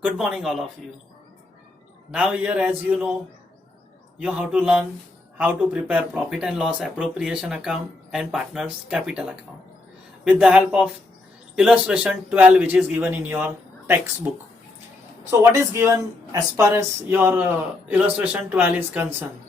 Good morning, all of you. Now, here, as you know, you have to learn how to prepare profit and loss appropriation account and partners capital account with the help of illustration 12, which is given in your textbook. So, what is given as far as your illustration 12 is concerned?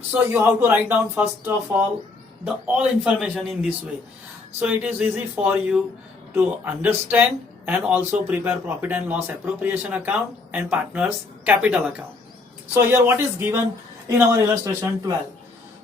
So, you have to write down first of all the all information in this way. So, it is easy for you to understand and also prepare profit and loss appropriation account and partners capital account. So here what is given in our illustration 12.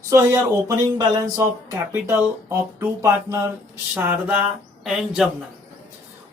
So here opening balance of capital of two partners Sharda and Jamna.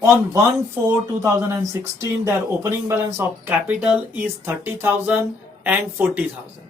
On 1/4/2016 their opening balance of capital is 30,000 and 40,000.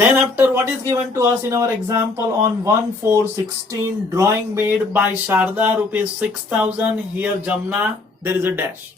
Then after what is given to us in our example on 1/4/16 drawing made by Sharda rupees 6,000, here Jamna there is a dash.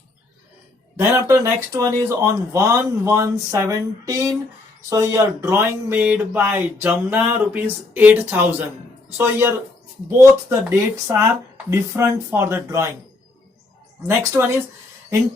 Then after next one is on 1/1/17, so here drawing made by Jamna rupees 8,000. So here both the dates are different for the drawing. Next one is in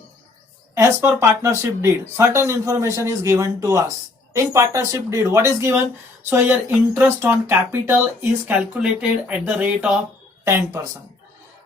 as per partnership deed certain information is given to us. In partnership deed, what is given? So here interest on capital is calculated at the rate of 10%.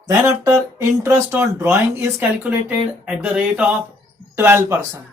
Then after interest on drawing is calculated at the rate of 12%.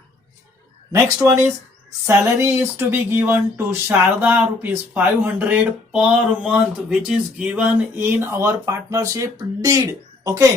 Next one is salary is to be given to Sharda rupees 500 per month, which is given in our partnership deed. Okay.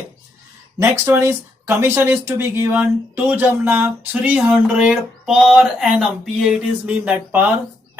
Next one is commission is to be given to Jamna 300 per annum. PA it is mean that per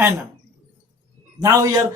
annum. Now here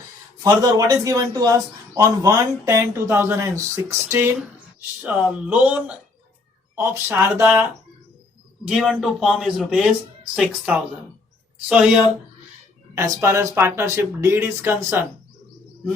further what is given to us on 1/10/2016 loan of Sharda given to firm is rupees 6,000. So here as far as partnership deed is concerned,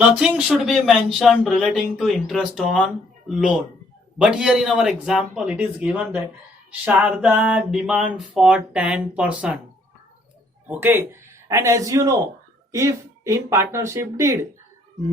nothing should be mentioned relating to interest on loan. But here in our example, it is given that Sharda demand for 10%. Okay. And as you know, if in partnership deed,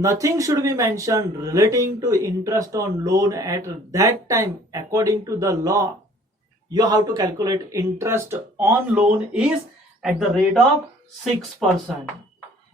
nothing should be mentioned relating to interest on loan at that time, according to the law, you have to calculate interest on loan is at the rate of 6%.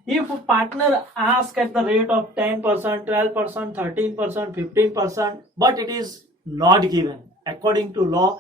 If a partner asks at the rate of 10%, 12%, 13%, 15%, but it is not given according to law,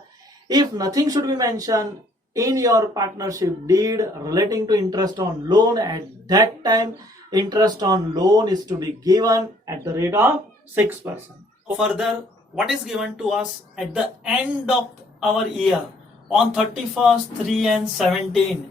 if nothing should be mentioned in your partnership deed relating to interest on loan, at that time interest on loan is to be given at the rate of 6%. Further, what is given to us at the end of our year on 31st 3 and 17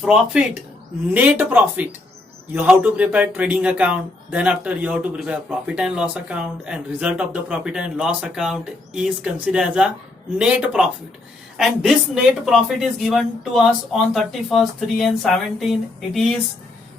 profit, net profit, you have to prepare trading account. Then after you have to prepare profit and loss account, and result of the profit and loss account is considered as a net profit. And this net profit is given to us on 31st 3 and 17. It is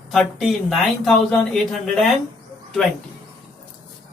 39,820.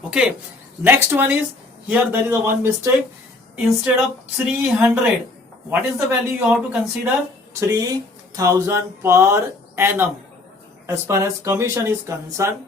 Okay. Next one is here there is a one mistake. Instead of 300, what is the value you have to consider? 3,000 per annum as far as commission is concerned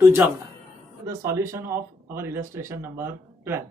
to Jamna. The solution of our illustration number 12.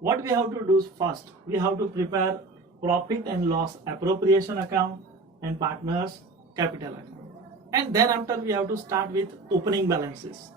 What we have to do first, we have to prepare profit and loss appropriation account and partners capital account. And then after we have to start with opening balances.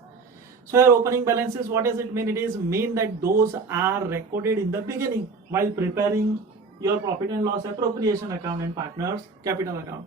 So your opening balances, what does it mean? It is mean that those are recorded in the beginning while preparing your profit and loss appropriation account and partners capital account.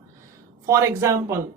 For example,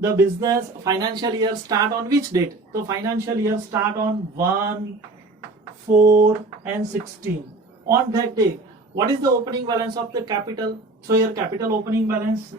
the business financial year start on which date? So financial year start on 1/4/16. On that day, what is the opening balance of the capital? So your capital opening balance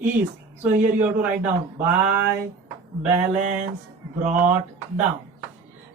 is, so here you have to write down by balance brought down.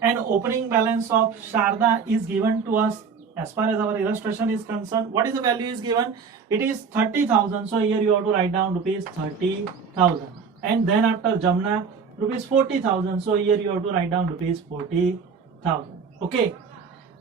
And opening balance of Sharda is given to us as far as our illustration is concerned. What is the value is given? It is 30,000. So here you have to write down rupees 30,000. And then after Jamna rupees 40,000. So here you have to write down rupees 40,000. Okay.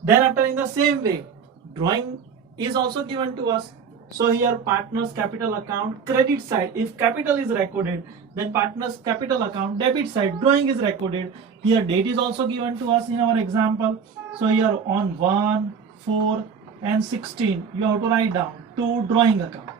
Then after in the same way, drawing is also given to us. So here partners capital account credit side, if capital is recorded, then partners capital account debit side drawing is recorded. Here date is also given to us in our example. So here on 1/4 and 16 you have to write down to drawing account,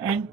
and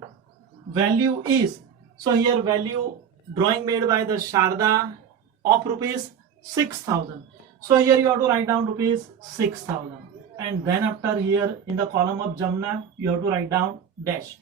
value is, so here value drawing made by the Sharda of rupees 6,000. So here you have to write down rupees 6,000, and then after here in the column of Jamna you have to write down dash.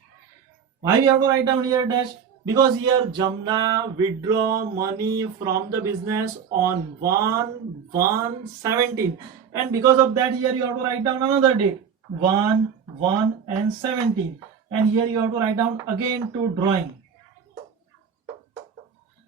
Why we have to write down here dash? Because here Jamna withdraw money from the business on 1/1/17, and because of that here you have to write down another date 1/1/17, and here you have to write down again to drawing,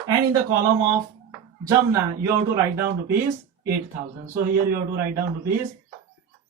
and in the column of Jamna you have to write down rupees 8,000. So here you have to write down rupees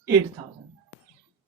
8,000.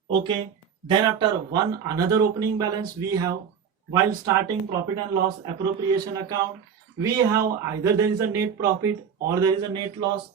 Okay, then after one another opening balance we have, while starting profit and loss appropriation account, we have either there is a net profit or there is a net loss.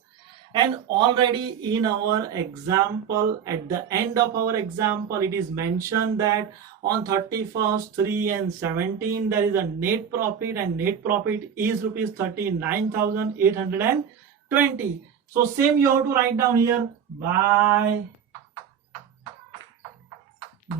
And already in our example, at the end of our example, it is mentioned that on 31st 3 and 17 there is a net profit, and net profit is rupees 39,820. So same you have to write down here by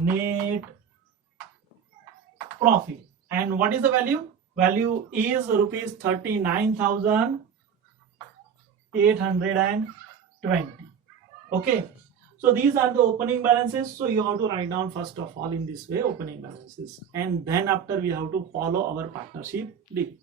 net profit. And what is the value? Value is rupees 39,820. Okay, so these are the opening balances. So you have to write down first of all in this way opening balances, and then after we have to follow our partnership deed.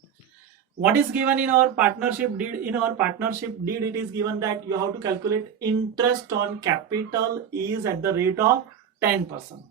What is given in our partnership deed? In our partnership deed it is given that you have to calculate interest on capital is at the rate of 10%.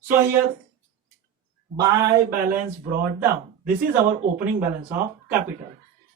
So here by balance brought down, this is our opening balance of capital.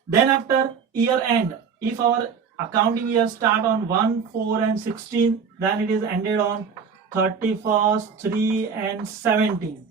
Then after year end, if our accounting year start on 1/4 and 16, then it is ended on 31st 3 and 17.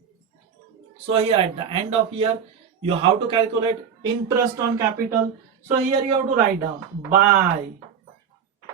So here at the end of year you have to calculate interest on capital. So here you have to write down by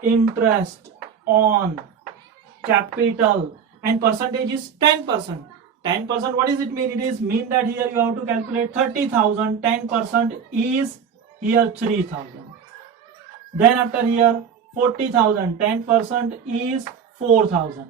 interest on capital, and percentage is 10%. 10%, what does it mean? It is mean that here you have to calculate 30,000, 10% is here 3,000. Then after here 40,000, 10% is 4,000.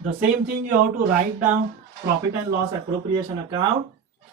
The same thing you have to write down profit and loss appropriation account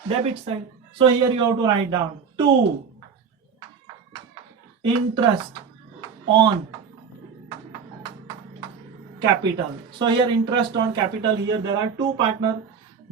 debit side. So here you have to write down to interest on capital. So here interest on capital, here there are two partners,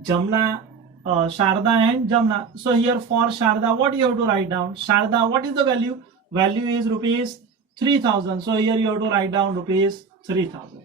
Jamna, Sharda and Jamna. So here for Sharda, what you have to write down? Sharda, what is the value? Value is rupees 3,000. So here you have to write down rupees 3,000.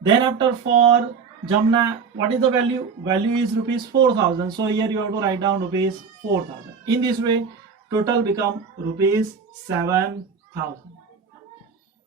Then after for Jamna, what is the value? Value is rupees 4,000. So here you have to write down rupees 4,000. In this way, total become rupees 7,000.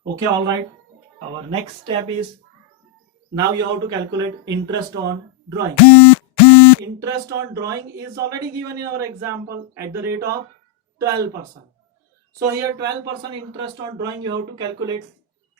Okay, all right. Our next step is, now you have to calculate interest on drawing. Interest on drawing is already given in our example at the rate of 12%. So here 12% interest on drawing you have to calculate.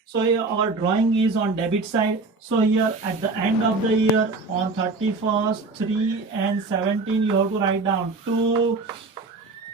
So here our drawing is on debit side. So here at the end of the year on 31st 3 and 17 you have to write down to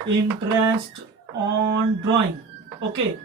interest on drawing. Okay,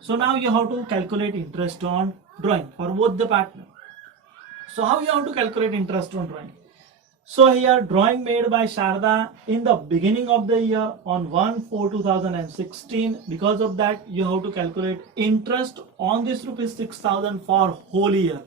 so now you have to calculate interest on drawing for both the partner. So how you have to calculate interest on drawing? So here drawing made by Sharda in the beginning of the year on 1/4/2016. Because of that you have to calculate interest on this rupees 6,000 for whole year.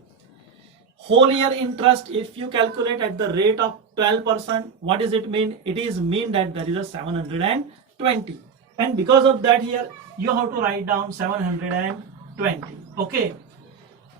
Whole year interest if you calculate at the rate of 12%, what does it mean? It is mean that there is a 720, and because of that here you have to write down 720. Okay,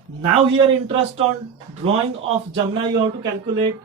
now here interest on drawing of Jamna you have to calculate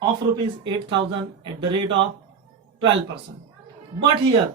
of rupees 8,000 at the rate of 12%. But here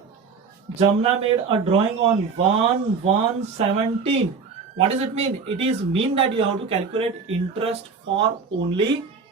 Jamna made a drawing on 1/1/17. What does it mean? It is mean that you have to calculate interest for only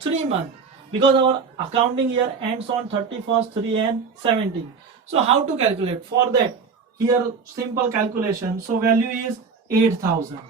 3 months, because our accounting year ends on 31st 3 and 17. So how to calculate? For that here simple calculation. So value is 8,000.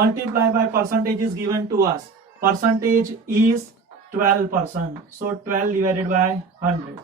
Multiply by percentage is given to us. Percentage is 12%. So 12 divided by 100.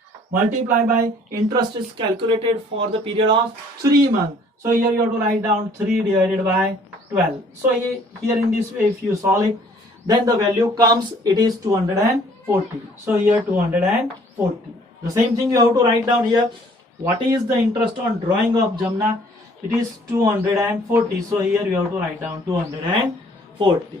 Multiply by interest is calculated for the period of 3 months. So here you have to write down 3 divided by 12. So here in this way, if you solve it, then the value comes, it is 240. So here 240. The same thing you have to write down here. What is the interest on drawing of Jamna? It is 240. So here you have to write down 240.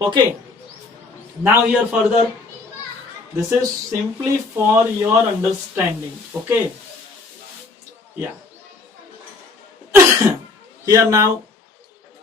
Okay. Now here further, this is simply for your understanding. Okay. Yeah. Here now,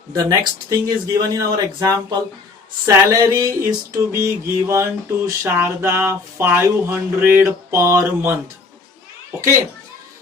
the next thing is given in our example. Salary is to be given to Sharda 500 per month. Okay.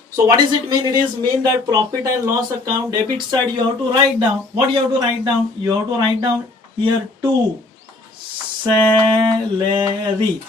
So what does it mean? It is mean that profit and loss account debit side you have to write down. What you have to write down? You have to write down here 2 salary,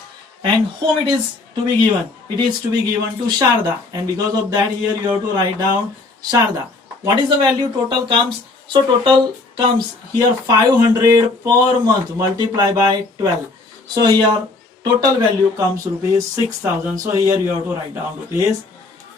and whom it is to be given? It is to be given to Sharda, and because of that here you have to write down Sharda. What is the value total comes? So total comes here 500 per month multiply by 12. So here total value comes rupees 6,000. So here you have to write down rupees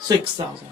6,000.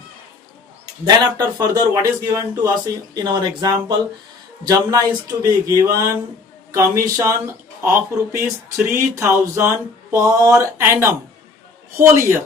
Then after further, what is given to us in our example? Jamna is to be given commission of rupees 3,000 per annum whole year,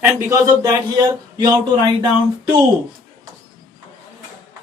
and because of that here you have to write down 2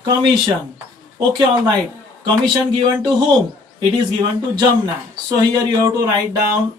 commission. Okay, all right. Commission given to whom? It is given to Jamna. So here you have to write down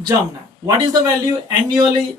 Jamna. What is the value? Annually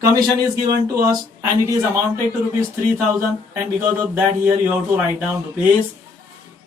commission is given to us, and it is amounted to rupees 3,000, and because of that here you have to write down rupees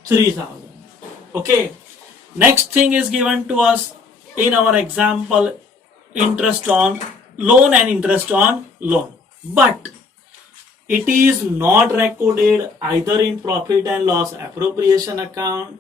3,000. Okay. Next thing is given to us in our example, interest on loan and interest on loan. But it is not recorded either in profit and loss appropriation account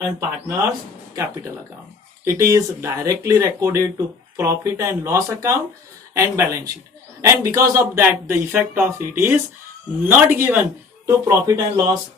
and partners capital account. It is directly recorded to profit and loss account and balance sheet. And because of that, the effect of it is not given to profit and loss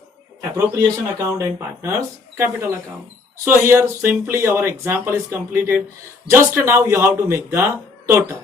appropriation account and partners capital account. So here simply our example is completed. Just now you have to make the total.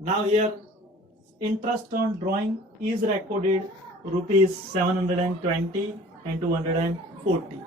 Now here interest on drawing is recorded rupees 720 and 240.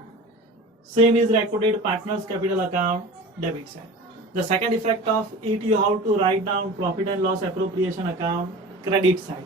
Same is recorded partners capital account debit side. The second effect of it, you have to write down profit and loss appropriation account credit side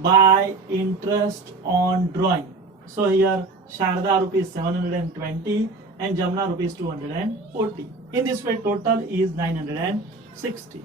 by interest on drawing. So here Sharda rupees 720 and Jamna rupees 240. In this way total is 960.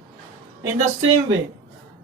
In the same way,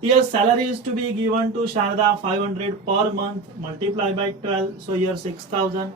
here salary is to be given to Sharda 500 per month multiplied by 12. So here 6,000.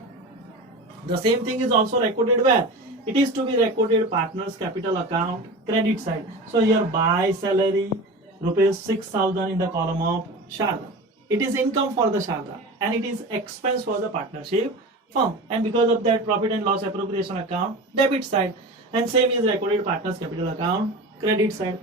The same thing is also recorded where? It is to be recorded partners capital account credit side. So here by salary rupees 6,000 in the column of Sharda. It is income for the Sharda and it is expense for the partnership firm, and because of that profit and loss appropriation account debit side, and same is recorded partners capital account credit side.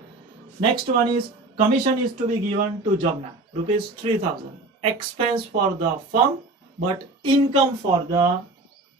Next one is commission is to be given to Jamna rupees 3,000, expense for the firm but income for the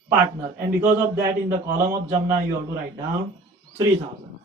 partner, and because of that in the column of Jamna you have to write down 3,000.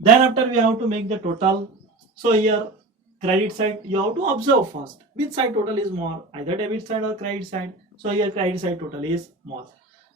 Then after we have to make the total. So here credit side you have to observe first which side total is more, either debit side or credit side. So here credit side total is more.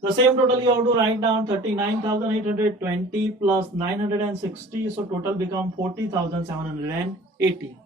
The same total you have to write down 39,820 plus 960. So total become 40,780.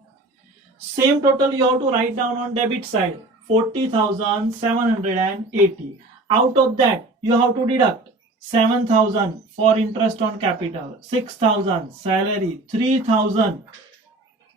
Same total you have to write down on debit side 40,780. Out of that you have to deduct 7,000 for interest on capital, 6,000 salary, 3,000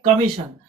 commission.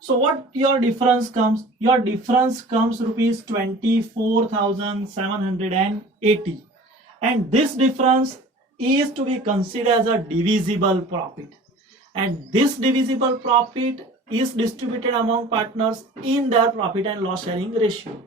So what your difference comes? Your difference comes rupees 24,780, and this difference is to be considered as a divisible profit, and this divisible profit is distributed among partners in their profit and loss sharing ratio.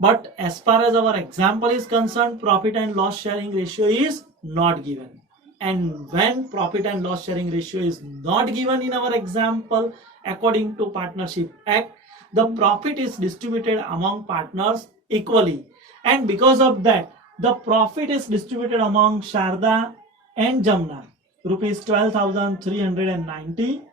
But as far as our example is concerned, profit and loss sharing ratio is not given, and when profit and loss sharing ratio is not given in our example, according to Partnership Act, the profit is distributed among partners equally, and because of that the profit is distributed among Sharda and Jamna rupees 12,390,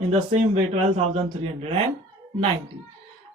in the same way 12,390,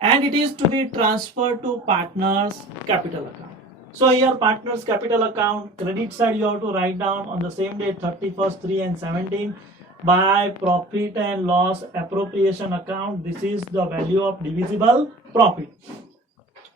and it is to be transferred to partners capital account. So here partners capital account, credit side you have to write down on the same day 31st, 3 and 17. By profit and loss appropriation account, this is the value of divisible profit.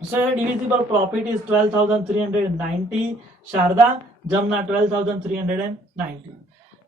So your divisible profit is 12,390, Sharda, Jamna 12,390.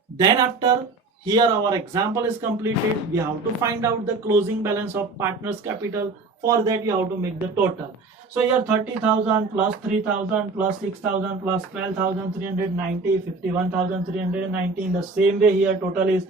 Then after here our example is completed, we have to find out the closing balance of partners capital. For that you have to make the total. So here 30,000 plus 3,000 plus 6,000 plus 12,390, 51,390. In the same way here total is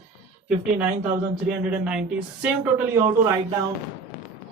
59,390. Same total you have to write down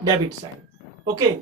debit side. Okay,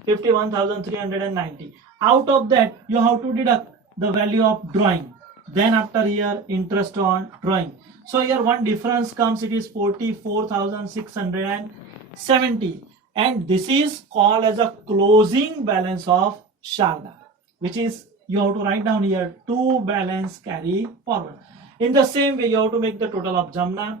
51,390. Out of that you have to deduct the value of drawing. Then after here interest on drawing. So here one difference comes, it is 44,670. And this is called as a closing balance of Sharda, which is you have to write down here to balance carry forward. In the same way you have to make the total of Jamna.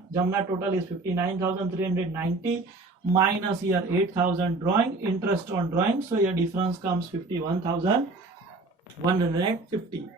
Jamna total is 59,390 minus here 8,000 drawing, interest on drawing. So your difference comes 51,150.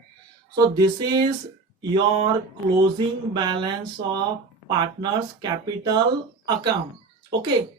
So this is your closing balance of partners capital account. Okay.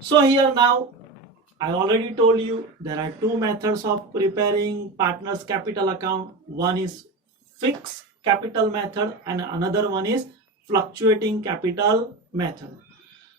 So here now I already told you there are two methods of preparing partners capital account. One is fixed capital method and another one is fluctuating capital method.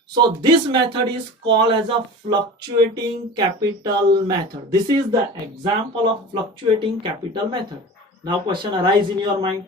So this method is called as a fluctuating capital method. This is the example of fluctuating capital method. Now question arises in your mind,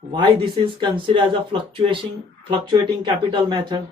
why this is considered as a fluctuating capital method?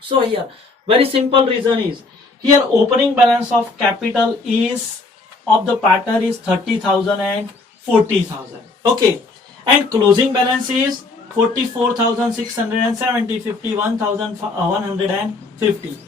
So here very simple reason is, here opening balance of capital is of the partner is 30,000 and 40,000. Okay, and closing balance is 44,670, 51,150.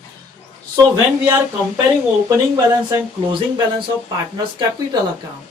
So when we are comparing opening balance and closing balance of partners capital account,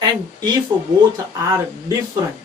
and if both are different,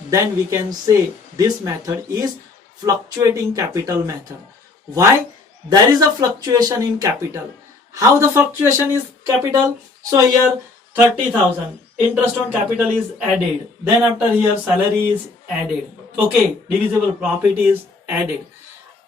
then we can say this method is fluctuating capital method. Why? There is a fluctuation in capital. How the fluctuation is capital? So here 30,000 interest on capital is added. Then after here salary is added. Okay, divisible profit is added.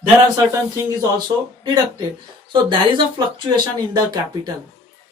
There are certain things is also deducted. So there is a fluctuation in the capital.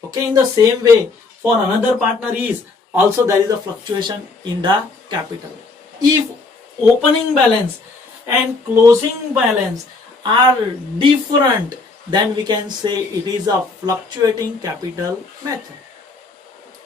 Okay, in the same way for another partner is also there is a fluctuation in the capital. If opening balance and closing balance are different, then we can say it is a fluctuating capital method.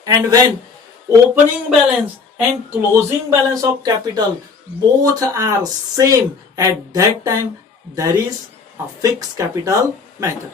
And when opening balance and closing balance of capital both are same, at that time there is a fixed capital method,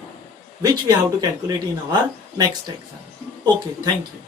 which we have to calculate in our next exam. Okay, thank you.